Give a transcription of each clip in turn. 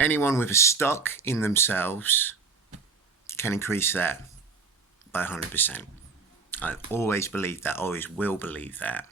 Anyone with a stock in themselves can increase that by 100%. I always believe that, always will believe that.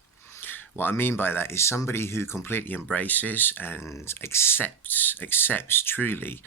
What I mean by that is somebody who completely embraces and accepts truly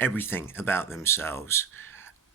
everything about themselves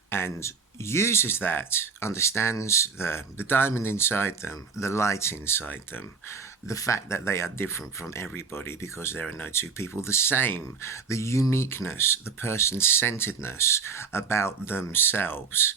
and uses that, understands the diamond inside them, the light inside them, the fact that they are different from everybody because there are no two people the same, the uniqueness, the person-centeredness about themselves,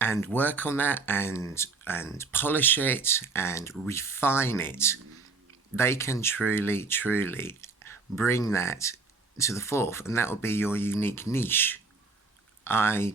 and work on that and polish it and refine it. They can truly bring that to the forth, and that will be your unique niche. I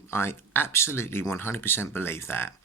absolutely 100% believe that.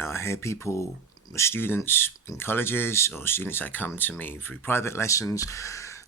I hear people, students in colleges or students that come to me through private lessons,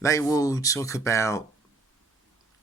they will talk about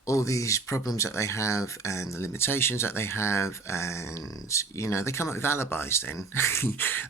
all these problems that they have and the limitations that they have, and they come up with alibis. Then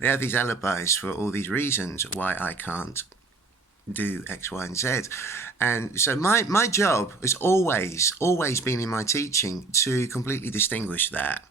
they have these alibis for all these reasons why I can't do X, Y, and Z. And so my job has always been in my teaching to completely distinguish that.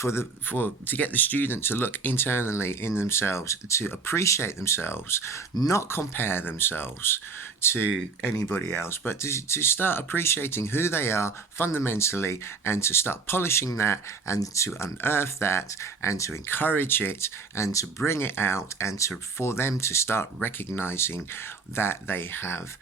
To get the student to look internally in themselves, to appreciate themselves, not compare themselves to anybody else, but to start appreciating who they are fundamentally, and to start polishing that and to unearth that and to encourage it and to bring it out, and for them to start recognizing that they have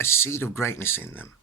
a seed of greatness in them,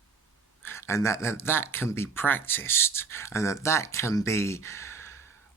and that can be practiced, and that can be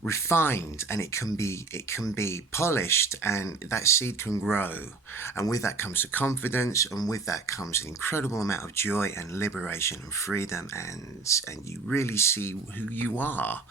refined, and it can be polished, and that seed can grow, and with that comes the confidence, and with that comes an incredible amount of joy and liberation and freedom, and you really see who you are.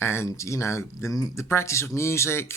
And the practice of music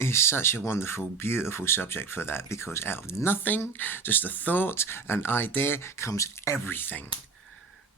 is such a wonderful, beautiful subject for that, because out of nothing, just a thought, an idea, comes everything.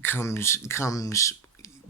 Comes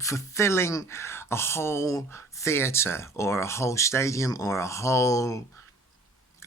fulfilling a whole theatre or a whole stadium or a whole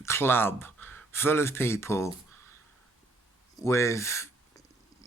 club full of people with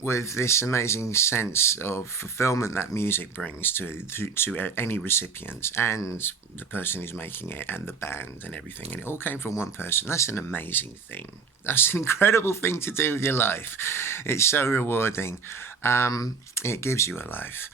this amazing sense of fulfillment that music brings to any recipient, and the person who's making it, and the band, and everything. And it all came from one person. That's an amazing thing. That's an incredible thing to do with your life. It's so rewarding. It gives you a life.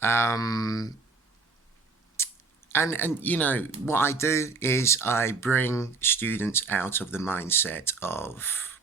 And what I do is I bring students out of the mindset of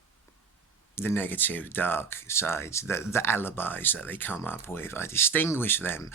the negative, dark sides, the alibis that they come up with. I distinguish them.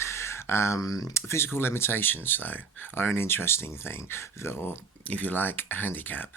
Physical limitations, though, are an interesting thing, or if you like, a handicap.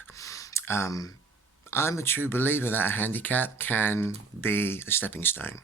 I'm a true believer that a handicap can be a stepping stone.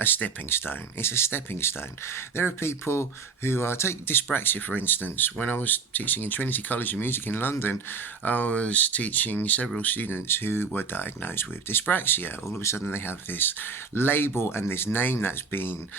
It's a stepping stone. There are people who are, take dyspraxia for instance. When I was teaching in Trinity College of Music in London, I was teaching several students who were diagnosed with dyspraxia. All of a sudden they have this label and this name that's been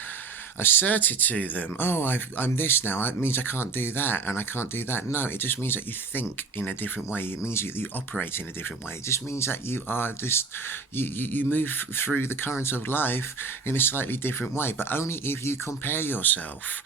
asserted to them. Oh, I'm this now. It means I can't do that and I can't do that. No, it just means that you think in a different way. It means you operate in a different way. It just means that you are just, you move through the current of life in a slightly different way, but only if you compare yourself.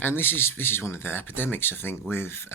And this is one of the epidemics, I think, with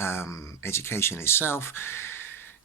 education itself.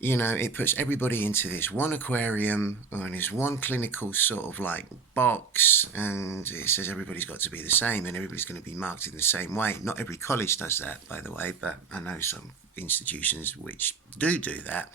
It puts everybody into this one aquarium or in this one clinical sort of like box, and it says everybody's got to be the same and everybody's going to be marked in the same way. Not every college does that, by the way, but I know some institutions which do that.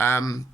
And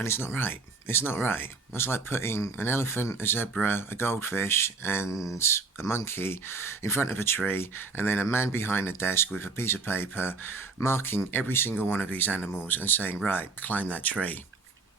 it's not right. It's not right. It's like putting an elephant, a zebra, a goldfish, and a monkey in front of a tree, and then a man behind a desk with a piece of paper marking every single one of these animals and saying, right, climb that tree.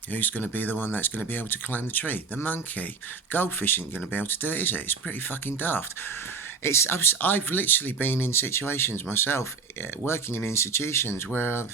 Who's going to be the one that's going to be able to climb the tree? The monkey. Goldfish isn't going to be able to do it, is it? It's pretty fucking daft. I've literally been in situations myself, working in institutions where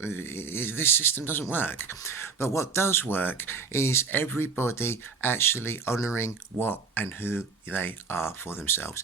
this system doesn't work. But what does work is everybody actually honouring what and who they are for themselves,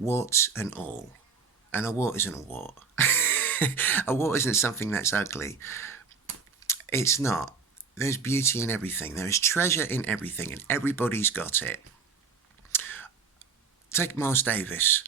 warts and all. And a wart isn't a wart. A wart isn't something that's ugly. It's not. there's beauty in everything. There is treasure in everything, and everybody's got it. Take Miles Davis.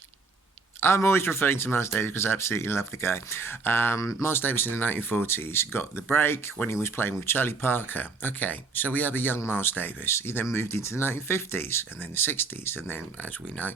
I'm always referring to Miles Davis because I absolutely love the guy. Miles Davis in the 1940s got the break when he was playing with Charlie Parker. Okay, so we have a young Miles Davis. He then moved into the 1950s and then the 60s, and then, as we know,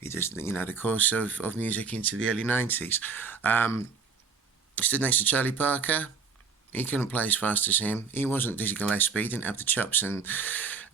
he just, the course of music into the early 90s. Stood next to Charlie Parker. He couldn't play as fast as him. He wasn't Dizzy Gillespie. He didn't have the chops and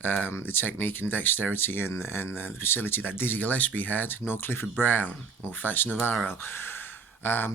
the technique and dexterity and the facility that Dizzy Gillespie had, nor Clifford Brown or Fats Navarro.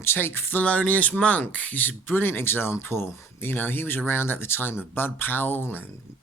Take Thelonious Monk. He's a brilliant example. He was around at the time of Bud Powell and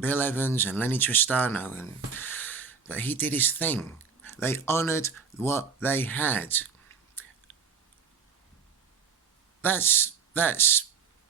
Bill Evans and Lenny Tristano, but he did his thing. They honoured what they had. That's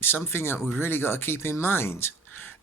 something that we've really got to keep in mind.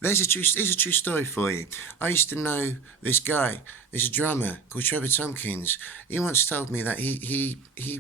Here's a true story for you. I used to know this guy, this drummer called Trevor Tompkins. He once told me that he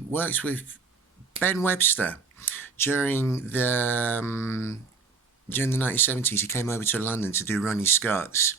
worked with Ben Webster during the 1970s. He came over to London to do Ronnie Scott's.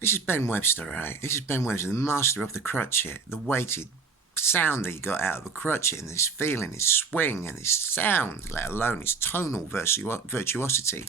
This is Ben Webster, right? This is Ben Webster, the master of the crotchet, the weighted sound that he got out of a crotchet, and his feeling, his swing, and his sound, let alone his tonal virtuosity.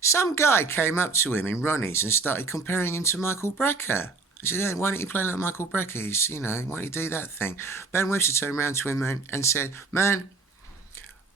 Some guy came up to him in Ronnie's and started comparing him to Michael Brecker. He said, hey, why don't you play like Michael Brecker? He's, why don't you do that thing? Ben Webster turned around to him and said, man,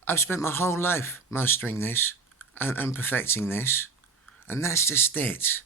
I've spent my whole life mastering this and perfecting this, and that's just it.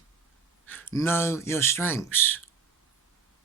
Know your strengths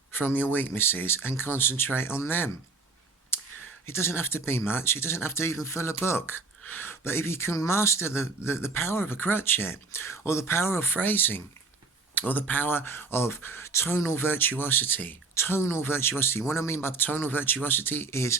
from your weaknesses and concentrate on them. It doesn't have to be much. It doesn't have to even fill a book. But if you can master the power of a crotchet, or the power of phrasing, or the power of tonal virtuosity. What I mean by tonal virtuosity is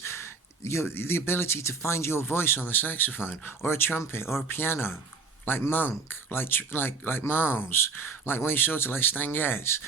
the ability to find your voice on a saxophone, or a trumpet, or a piano, like Monk, like Miles, like Wayne Shorter, like Stan Getz.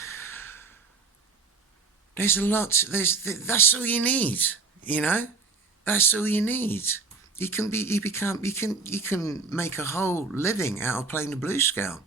There's a lot. That's all you need. That's all you need. You can make a whole living out of playing the blues scale.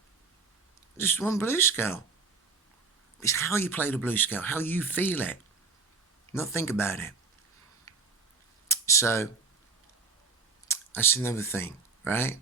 Just one blues scale. It's how you play the blues scale, how you feel it, not think about it. So that's another thing, right?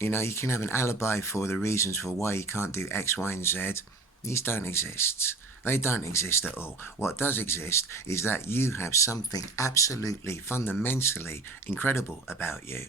You can have an alibi for the reasons for why you can't do X, Y, and Z. These don't exist. They don't exist at all. What does exist is that you have something absolutely fundamentally incredible about you.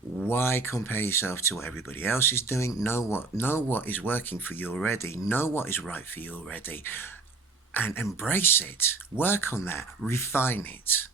Why compare yourself to what everybody else is doing? Know what is working for you already. Know what is right for you already. And embrace it. Work on that. Refine it.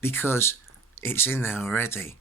Because it's in there already.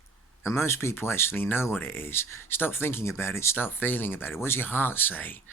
And most people actually know what it is. Stop thinking about it. Start feeling about it. What does your heart say?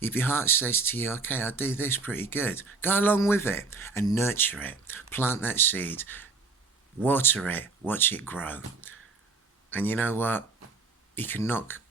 If your heart says to you, okay, I do this pretty good, go along with it and nurture it. Plant that seed. Water it. Watch it grow. And you know what? You can knock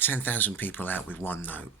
10,000 people out with one note.